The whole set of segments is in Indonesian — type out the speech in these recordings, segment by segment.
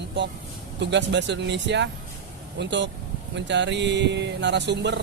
kelompok tugas bahasa Indonesia untuk mencari narasumber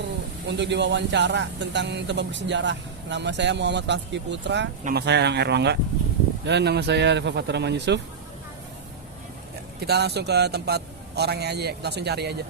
untuk diwawancara tentang tempat bersejarah. Nama saya Muhammad Rafki Putra. Nama saya Erlangga. Dan nama saya Reva Faturrahman Yusuf. Kita langsung ke tempat orangnya aja ya, langsung cari aja.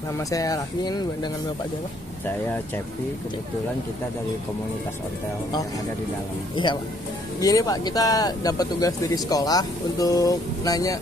Nama saya Rafin, dengan Bapak siapa? Saya Cepi, kebetulan kita dari komunitas hotel yang ada di dalam. Iya Pak. Gini Pak, kita dapat tugas dari sekolah untuk nanya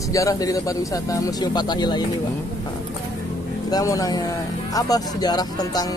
sejarah dari tempat wisata Museum Fathahillah ini Pak. Kita mau nanya apa sejarah tentang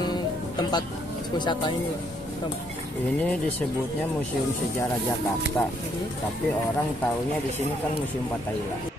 tempat wisata ini Pak? Ini disebutnya Museum Sejarah Jakarta, tapi orang taunya di sini kan Museum Fathahillah.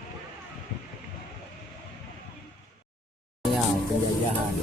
Penjajahan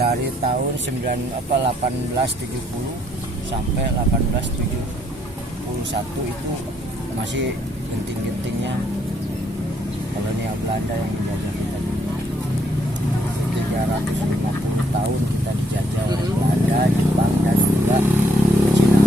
dari tahun 1870 sampai 1871 itu masih genting-gentingnya kolonial Belanda yang menjajah kita. 350 tahun kita dijajah oleh Belanda, Jepang dan juga Cina.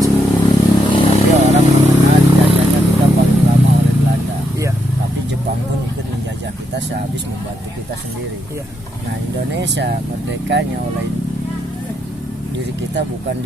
Tapi orang mengenal dijajahnya kita paling lama oleh Belanda. Iya. Tapi Jepang pun ikut menjajah kita sehabis membantu kita sendiri. Iya. Nah, Indonesia merdekanya oleh diri kita bukan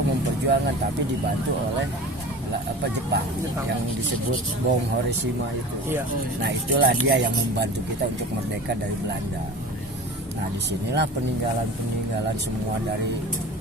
memperjuangkan, tapi dibantu oleh Jepang yang disebut bom Hiroshima itu. Iya. Nah, itulah dia yang membantu kita untuk merdeka dari Belanda. Nah, disinilah peninggalan semua dari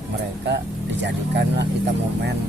mereka dijadikanlah kita momen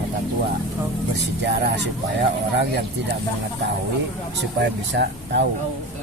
kota tua bersejarah supaya orang yang tidak mengetahui supaya bisa tahu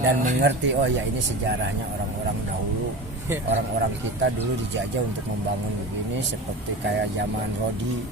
dan mengerti, oh ya ini sejarahnya orang-orang dahulu, orang-orang kita dulu dijajah untuk membangun begini, seperti kayak zaman Rodi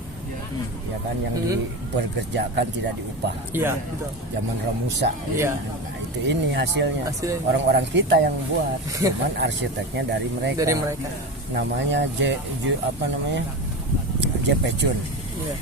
ya kan, yang dipekerjakan tidak diupah. Iya, betul. Zaman Romusa. Iya. Nah, itu ini hasilnya. Orang-orang kita yang buat, cuman arsiteknya dari mereka. Namanya J.P. Chun. Iya.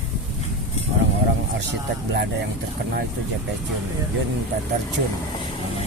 Orang-orang arsitek Belanda yang terkenal itu J.P. Chun, Jan Peter Chun,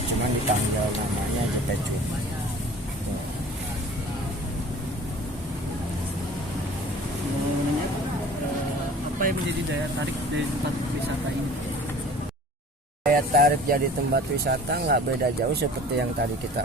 cuman dipanggil namanya J.P. Chun. Apa yang menjadi daya tarik dari tempat wisata ini? Daya tarik jadi tempat wisata nggak beda jauh seperti yang tadi kita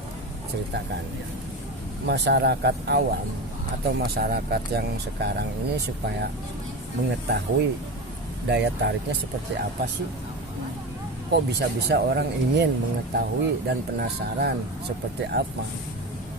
ceritakan. Masyarakat awam atau masyarakat yang sekarang ini supaya mengetahui daya tariknya seperti apa sih, kok bisa-bisa orang ingin mengetahui dan penasaran seperti apa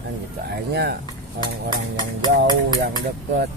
kan gitu. Akhirnya orang-orang yang jauh yang dekat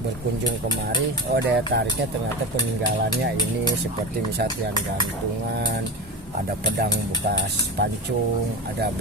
berkunjung kemari, oh daya tariknya ternyata peninggalannya ini, seperti misalnya gantungan, ada pedang bekas pancung, ada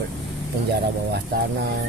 penjara bawah tanah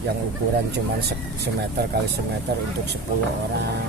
yang ukuran cuma semeter kali semeter untuk 10 orang.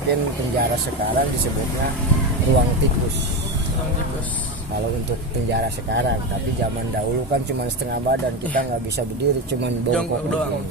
Mungkin penjara sekarang disebutnya ruang tikus. Kalau untuk penjara sekarang, tapi zaman dahulu kan cuma setengah badan, kita nggak bisa berdiri, cuma bongkok doang.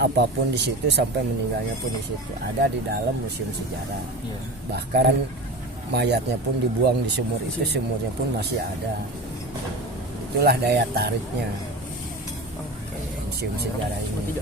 Apapun di situ sampai meninggalnya pun di situ ada di dalam museum sejarah. Bahkan mayatnya pun dibuang di sumur itu, sumurnya pun masih ada. Itulah daya tariknya museum sejarah ini.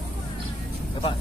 Bapak,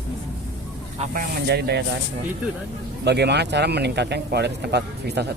apa yang menjadi daya tarik? Itu tadi. Bagaimana cara meningkatkan kualitas tempat wisata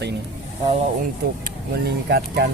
ini? Kalau untuk meningkatkan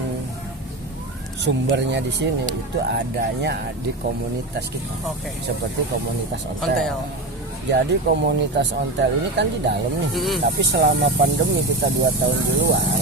sumbernya di sini itu adanya di komunitas kita. Seperti komunitas ontel. Jadi komunitas ontel ini kan di dalam nih. Tapi selama pandemi kita 2 tahun di luar,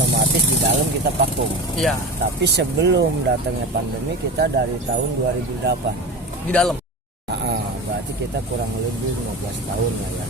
otomatis di dalam kita vakum. Iya. Tapi sebelum datangnya pandemi kita dari tahun 2008 di dalam. Berarti kita kurang lebih 15 tahun lah ya.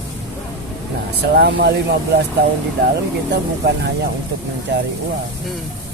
Nah, selama 15 tahun di dalam kita bukan hanya untuk mencari uang,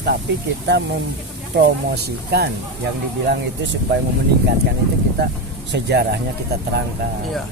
tapi kita mempromosikan yang dibilang itu supaya meningkatkan itu, kita sejarahnya kita terangkan. Iya.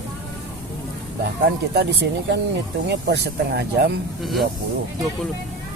Bahkan kita di sini kan ngitungnya per setengah jam 20.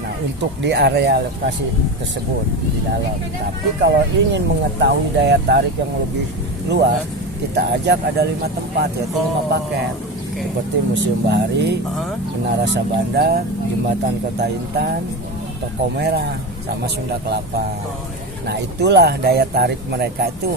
Nah, untuk di area lokasi tersebut di dalam. Tapi kalau ingin mengetahui daya tarik yang lebih luas, kita ajak ada 5 tempat, yaitu 5 paket. Seperti Museum Bahari, Menara Sabanda, Jembatan Kota Intan, Toko Merah, sama Sunda Kelapa. Nah, itulah daya tarik mereka itu.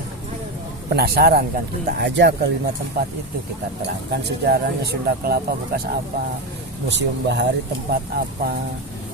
Penasaran kan, kita ajak ke 5 tempat itu, kita terangkan sejarahnya Sunda Kelapa bekas apa, Museum Bahari tempat apa,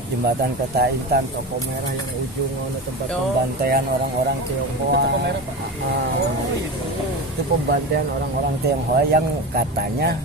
Jembatan Kota Intan, Toko Merah yang ujung ada tempat pembantaian orang-orang Tionghoa. Itu pembantaian orang-orang Tionghoa yang katanya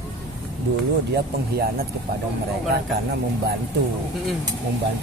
dulu dia pengkhianat kepada mereka karena membantu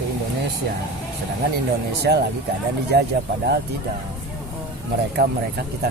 Indonesia, sedangkan Indonesia lagi keadaan dijajah, padahal tidak. Mereka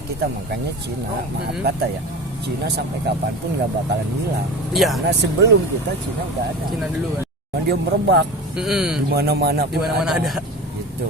kita makanya Cina, maaf kata ya, Cina sampai kapanpun nggak bakalan hilang. Karena sebelum kita Cina nggak ada. Cina dulu kan. Dia merebak di mana-mana pun ada. Gitu.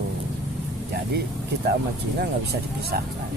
Jadi kita sama Cina nggak bisa dipisahkan.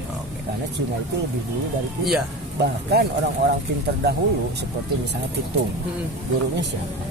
Karena Cina itu lebih dulu dari kita. Iya. Bahkan orang-orang pinter dahulu seperti misalnya Pitung, gurunya siapa?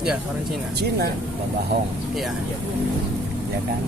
Ya, orang Cina. Cina, Babahong. Iya. Ya kan?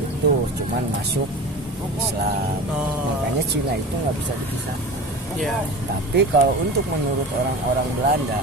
Itu cuman masuk Islam. Makanya Cina itu nggak bisa dipisahkan. Iya. Tapi kalau untuk menurut orang-orang Belanda,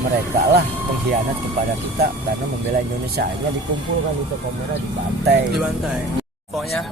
mereka lah pengkhianat kepada kita karena membela Indonesia. Akhirnya dikumpulkan di Toko Merah, dibantai. Pokoknya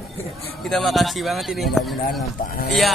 kita makasih banget ini. Mudah-mudahan manfaat. Iya,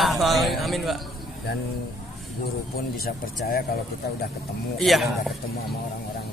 amin Pak. Dan guru pun bisa percaya kalau kita udah ketemu, Iya. kalian udah ketemu sama orang-orang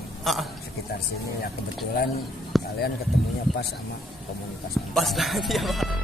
sekitar sini. Ya kebetulan kalian ketemunya pas sama komunitas. Pas banget ya Pak.